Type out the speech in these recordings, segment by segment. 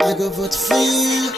I go vote for you.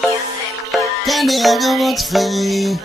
Kandeh, I go vote for you.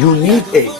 You need aid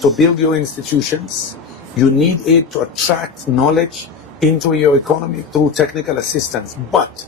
to build your institutions. You need aid to attract knowledge into your economy through technical assistance. But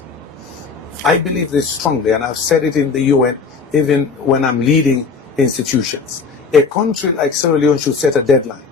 I believe this strongly, and I've said it in the UN, even when I'm leading institutions. A country like Sierra Leone should set a deadline.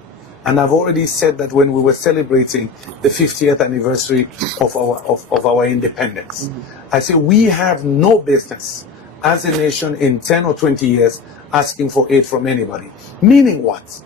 And I've already said that when we were celebrating the 50th anniversary of our independence. I say we have no business as a nation in 10 or 20 years asking for aid from anybody. Meaning what?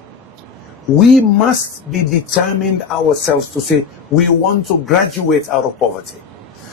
We must be determined ourselves to say we want to graduate out of poverty.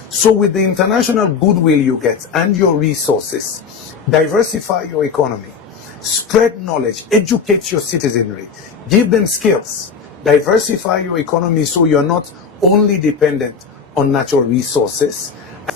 So with the international goodwill you get and your resources, diversify your economy, spread knowledge, educate your citizenry, give them skills, diversify your economy so you're not only dependent on natural resources.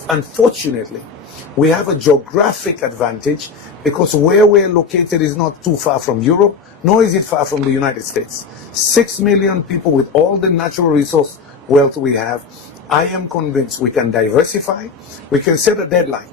Unfortunately, we have a geographic advantage because where we're located is not too far from Europe, nor is it far from the United States. 6 million people with all the natural resource wealth we have. I am convinced we can diversify, we can set a deadline,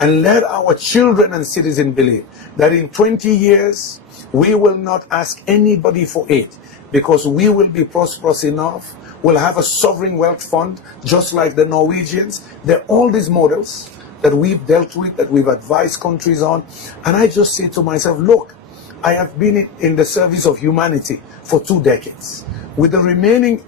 and let our children and citizens believe that in 20 years, we will not ask anybody for aid because we will be prosperous enough. We'll have a sovereign wealth fund, just like the Norwegians. There are all these models that we've dealt with, that we've advised countries on. And I just say to myself, look, I have been in the service of humanity for 2 decades. With the remaining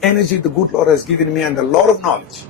energy the good Lord has given me and a lot of knowledge,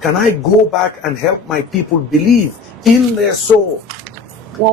can I go back and help my people believe in their soul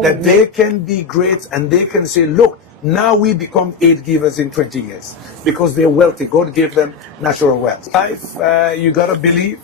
that they can be great and they can say, look, now we become aid givers in 20 years because they're wealthy. God gave them natural wealth. Life, you got to believe.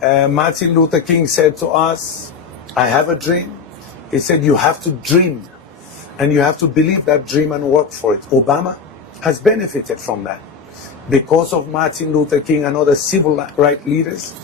Martin Luther King said to us, I have a dream. He said, you have to dream and you have to believe that dream and work for it. Obama has benefited from that. Because of Martin Luther King and other civil rights leaders,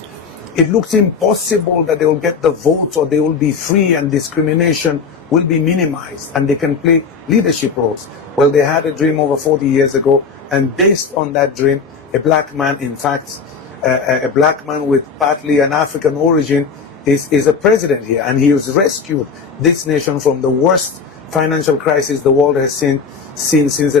it looks impossible that they will get the vote or they will be free and discrimination will be minimized and they can play leadership roles. Well, they had a dream over 40 years ago, and based on that dream, a black man, in fact, a black man with partly an African origin is a president here, and he has rescued this nation from the worst financial crisis the world has seen since the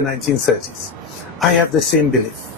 1930s. I have the same belief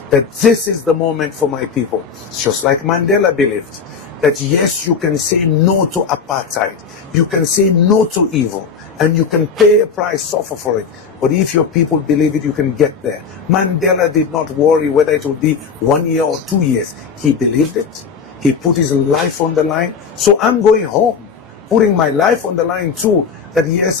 that this is the moment for my people. It's just like Mandela believed that yes, you can say no to apartheid, you can say no to evil, and you can pay a price, suffer for it. But if your people believe it, you can get there. Mandela did not worry whether it would be 1 year or 2 years. He believed it. He put his life on the line. So I'm going home, putting my life on the line too, that yes,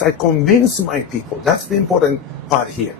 I convince my people. That's the important part here.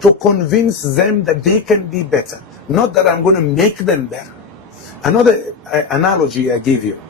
To convince them that they can be better. Not that I'm going to make them better. Another analogy I give you.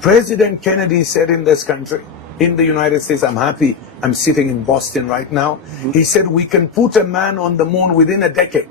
President Kennedy said in this country, in the United States, I'm happy I'm sitting in Boston right now. He said we can put a man on the moon within a decade.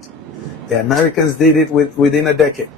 The Americans did it within a decade.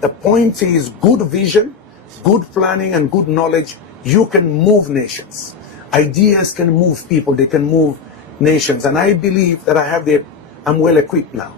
The point is good vision, good planning, and good knowledge. You can move nations. Ideas can move people. They can move nations. And I believe that I'm well equipped now.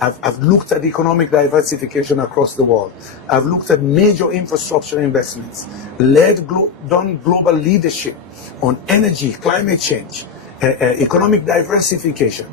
I've looked at economic diversification across the world. I've looked at major infrastructure investments, done global leadership on energy, climate change, economic diversification.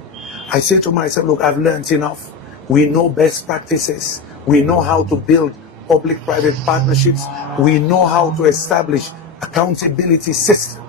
I say to myself, look, I've learned enough. We know best practices. We know how to build public-private partnerships. We know how to establish accountability system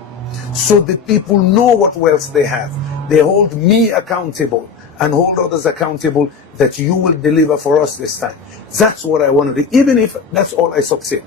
so that people know what wealth they have. They hold me accountable and hold others accountable that you will deliver for us this time. That's what I want to do. Even if that's all I succeed.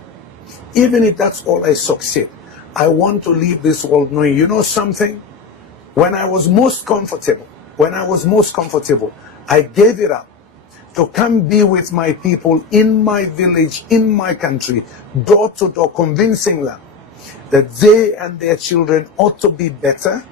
Even if that's all I succeed. I want to leave this world knowing, you know something? When I was most comfortable, I gave it up to come be with my people in my village, in my country, door to door, convincing them that they and their children ought to be better,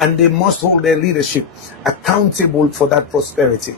and they must hold their leadership accountable for that prosperity.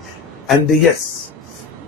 And yes,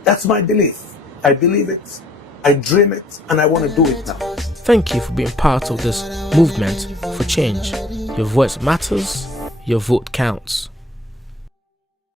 that's my belief. I believe it, I dream it, and I want to do it now. Thank you for being part of this movement for change. Your voice matters, your vote counts.